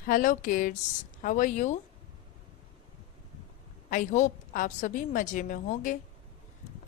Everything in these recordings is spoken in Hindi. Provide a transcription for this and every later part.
Hello kids, how are you? I hope आप सभी मज़े में होंगे।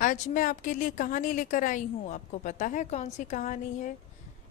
आज मैं आपके लिए कहानी लेकर आई हूँ। आपको पता है कौन सी कहानी है?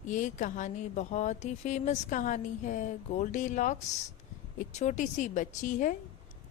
ये कहानी बहुत ही फेमस कहानी है। गोल्डी लॉक्स एक छोटी सी बच्ची है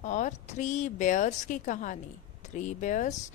और थ्री बेयर्स की कहानी। थ्री बेयर्स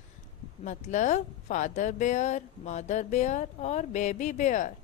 मतलब फादर बेयर, मदर बेयर और बेबी बेयर।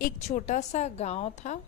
एक छोटा सा गांव था।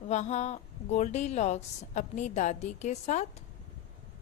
वहाँ गोल्डी लॉक्स अपनी दादी के साथ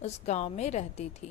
उस गांव में रहती थी।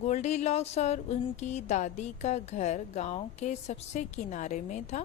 गोल्डी लॉक्स और उनकी दादी का घर गांव के सबसे किनारे में था।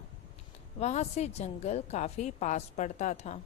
वहाँ से जंगल काफ़ी पास पड़ता था।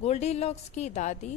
गोल्डी लॉक्स की दादी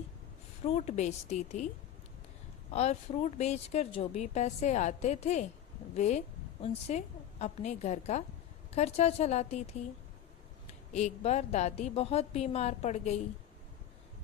फ्रूट बेचती थी और फ्रूट बेचकर जो भी पैसे आते थे वे उनसे अपने घर का खर्चा चलाती थी। एक बार दादी बहुत बीमार पड़ गई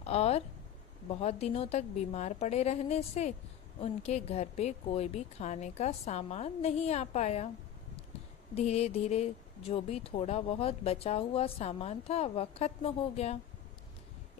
और बहुत दिनों तक बीमार पड़े रहने से उनके घर पे कोई भी खाने का सामान नहीं आ पाया। धीरे धीरे जो भी थोड़ा बहुत बचा हुआ सामान था वह खत्म हो गया।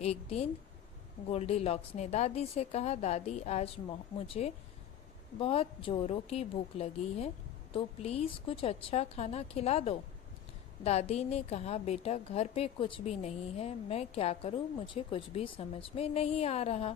एक दिन गोल्डी लॉक्स ने दादी से कहा, दादी आज मुझे बहुत जोरों की भूख लगी है, तो प्लीज़ कुछ अच्छा खाना खिला दो। दादी ने कहा, बेटा घर पे कुछ भी नहीं है, मैं क्या करूं, मुझे कुछ भी समझ में नहीं आ रहा।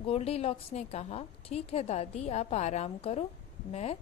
गोल्डी लॉक्स ने कहा, ठीक है दादी, आप आराम करो, मैं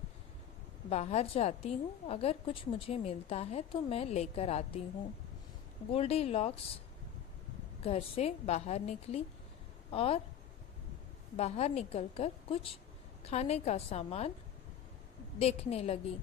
बाहर जाती हूँ, अगर कुछ मुझे मिलता है तो मैं लेकर आती हूँ। गोल्डी लॉक्स घर से बाहर निकली और बाहर निकलकर कुछ खाने का सामान देखने लगी।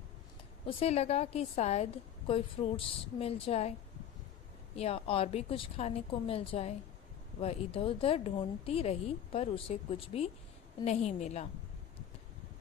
उसे लगा कि शायद कोई फ्रूट्स मिल जाए या और भी कुछ खाने को मिल जाए। वह इधर उधर ढूंढती रही पर उसे कुछ भी नहीं मिला।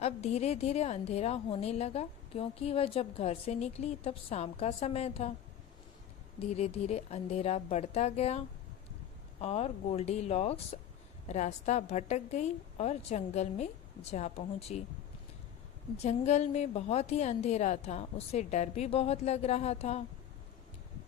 अब धीरे धीरे अंधेरा होने लगा, क्योंकि वह जब घर से निकली तब शाम का समय था। धीरे धीरे अंधेरा बढ़ता गया और गोल्डी लॉक्स रास्ता भटक गई और जंगल में जा पहुंची। जंगल में बहुत ही अंधेरा था, उसे डर भी बहुत लग रहा था।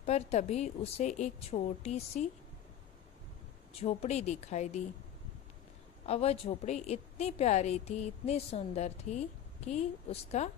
पर तभी उसे एक छोटी सी झोपड़ी दिखाई दी और वह झोपड़ी इतनी प्यारी थी, इतनी सुंदर थी कि उसका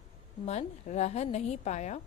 मन रह नहीं पाया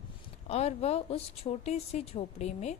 और वह उस छोटी सी झोपड़ी में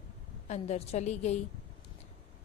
अंदर चली गई।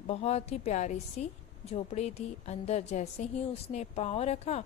बहुत ही प्यारी सी झोपड़ी थी। अंदर जैसे ही उसने पाँव रखा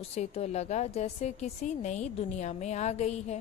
उसे तो लगा जैसे किसी नई दुनिया में आ गई है।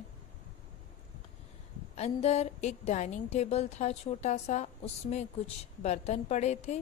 अंदर एक डाइनिंग टेबल था छोटा सा, उसमें कुछ बर्तन पड़े थे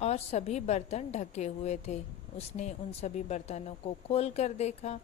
और सभी बर्तन ढके हुए थे। उसने उन सभी बर्तनों को खोल कर देखा।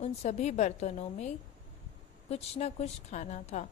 उन सभी बर्तनों में कुछ न कुछ खाना था।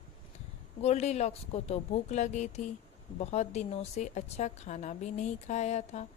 गोल्डी लॉक्स को तो भूख लगी थी, बहुत दिनों से अच्छा खाना भी नहीं खाया था,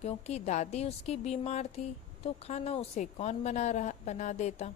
क्योंकि दादी उसकी बीमार थी तो खाना उसे कौन बना देता।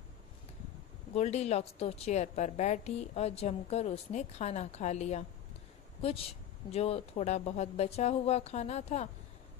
गोल्डी लॉक्स तो चेयर पर बैठी और जमकर उसने खाना खा लिया। कुछ जो थोड़ा बहुत बचा हुआ खाना था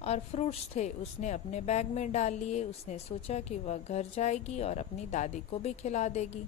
और फ्रूट्स थे उसने अपने बैग में डाल लिए। उसने सोचा कि वह घर जाएगी और अपनी दादी को भी खिला देगी।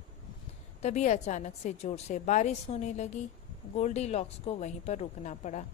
तभी अचानक से जोर से बारिश होने लगी। गोल्डी लॉक्स को वहीं पर रुकना पड़ा।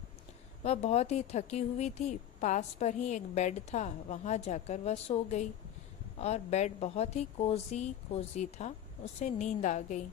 वह बहुत ही थकी हुई थी। पास पर ही एक बेड था, वहां जाकर वह सो गई और बेड बहुत ही कोजी कोजी था। उसे नींद आ गई।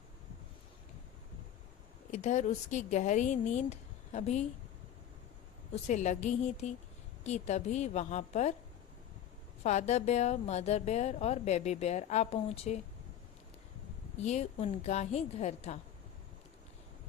इधर उसकी गहरी नींद अभी उसे लगी ही थी कि तभी वहां पर फादर बेयर, मदर बेयर और बेबी बेयर आ पहुंचे। ये उनका ही घर था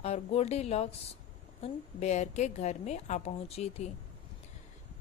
और गोल्डी लॉक्स उन बेयर के घर में आ पहुंची थी।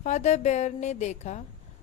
फादर बेयर ने देखा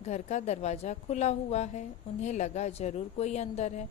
घर का दरवाज़ा खुला हुआ है। उन्हें लगा जरूर कोई अंदर है,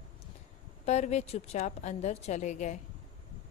पर वे चुपचाप अंदर चले गए।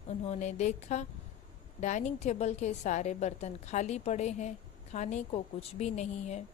उन्होंने देखा डाइनिंग टेबल के सारे बर्तन खाली पड़े हैं, खाने को कुछ भी नहीं है।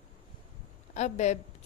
अब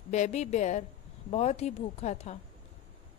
बेबी बेयर बहुत ही भूखा था।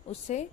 उसे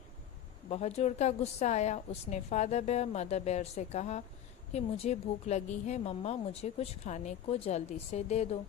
बहुत जोर का गुस्सा आया। उसने फादर बेयर, मदर बेयर से कहा कि मुझे भूख लगी है मम्मा, मुझे कुछ खाने को जल्दी से दे दो।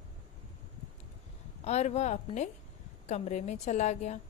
और वह अपने कमरे में चला गया।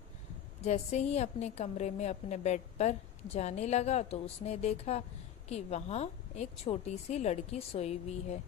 जैसे ही अपने कमरे में अपने बेड पर जाने लगा तो उसने देखा कि वहाँ एक छोटी सी लड़की सोई हुई है।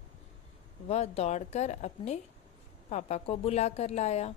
वह दौड़कर अपने पापा को बुला कर लाया।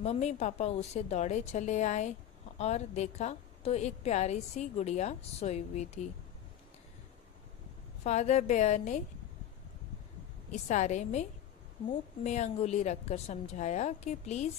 मम्मी पापा उसे दौड़े चले आए और देखा तो एक प्यारी सी गुड़िया सोई हुई थी। फादर बेयर ने इशारे में मुंह में अंगुली रखकर समझाया कि प्लीज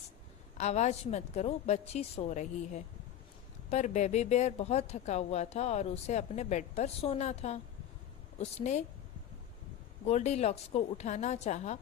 आवाज मत करो, बच्ची सो रही है। पर बेबी बेयर बहुत थका हुआ था और उसे अपने बेड पर सोना था। उसने गोल्डीलॉक्स को उठाना चाहा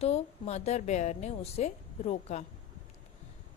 तो मदर बेयर ने उसे रोका।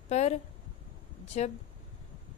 पर जब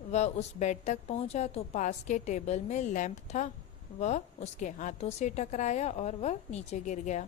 वह उस बेड तक पहुंचा तो पास के टेबल में लैंप था। वह उसके हाथों से टकराया और वह नीचे गिर गया।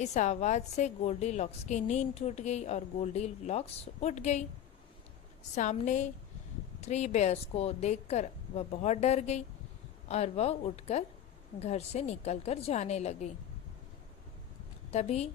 इस आवाज से गोल्डीलॉक्स की नींद टूट गई और गोल्डीलॉक्स उठ गई। सामने थ्री बेयर्स को देखकर वह बहुत डर गई और वह उठकर घर से निकलकर जाने लगी। तभी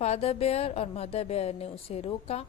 फादर बेयर और मदर बेयर ने उसे रोका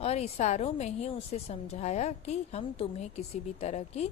और इशारों में ही उसे समझाया कि हम तुम्हें किसी भी तरह की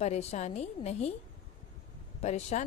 परेशान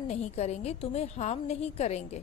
नहीं करेंगे, तुम्हें हार्म नहीं करेंगे।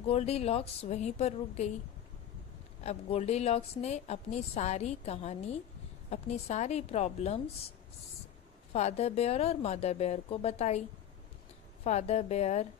गोल्डीलॉक्स वहीं पर रुक गई। अब गोल्डीलॉक्स ने अपनी सारी कहानी, अपनी सारी प्रॉब्लम्स फादर बेयर और मदर बेयर को बताई। फादर बेयर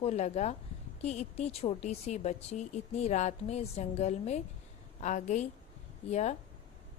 को लगा कि इतनी छोटी सी बच्ची इतनी रात में इस जंगल में आ गई या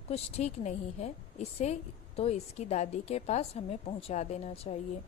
कुछ ठीक नहीं है, इसे तो इसकी दादी के पास हमें पहुंचा देना चाहिए।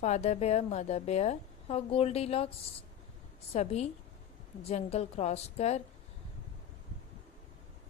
फादर बेयर, मदर बेयर और गोल्डीलॉक्स सभी जंगल क्रॉस कर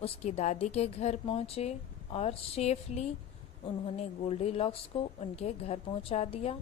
उसकी दादी के घर पहुंचे और सेफली उन्होंने गोल्डीलॉक्स को उनके घर पहुंचा दिया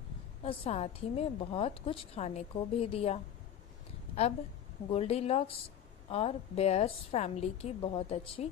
और साथ ही में बहुत कुछ खाने को भी दिया। अब गोल्डीलॉक्स और बेयर्स फैमिली की बहुत अच्छी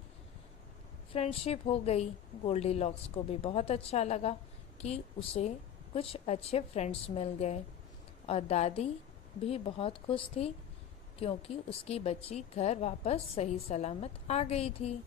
फ्रेंडशिप हो गई। गोल्डीलॉक्स को भी बहुत अच्छा लगा कि उसे कुछ अच्छे फ्रेंड्स मिल गए और दादी भी बहुत खुश थी क्योंकि उसकी बच्ची घर वापस सही सलामत आ गई थी।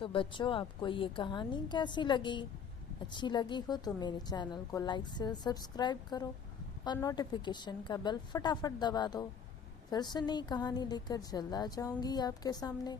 तो बच्चों, आपको ये कहानी कैसी लगी? अच्छी लगी हो तो मेरे चैनल को लाइक से सब्सक्राइब करो और नोटिफिकेशन का बेल फटाफट दबा दो। फिर से नई कहानी लेकर जल्द आ जाऊंगी आपके सामने।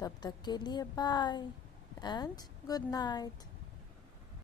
तब तक के लिए बाय एंड गुड नाइट।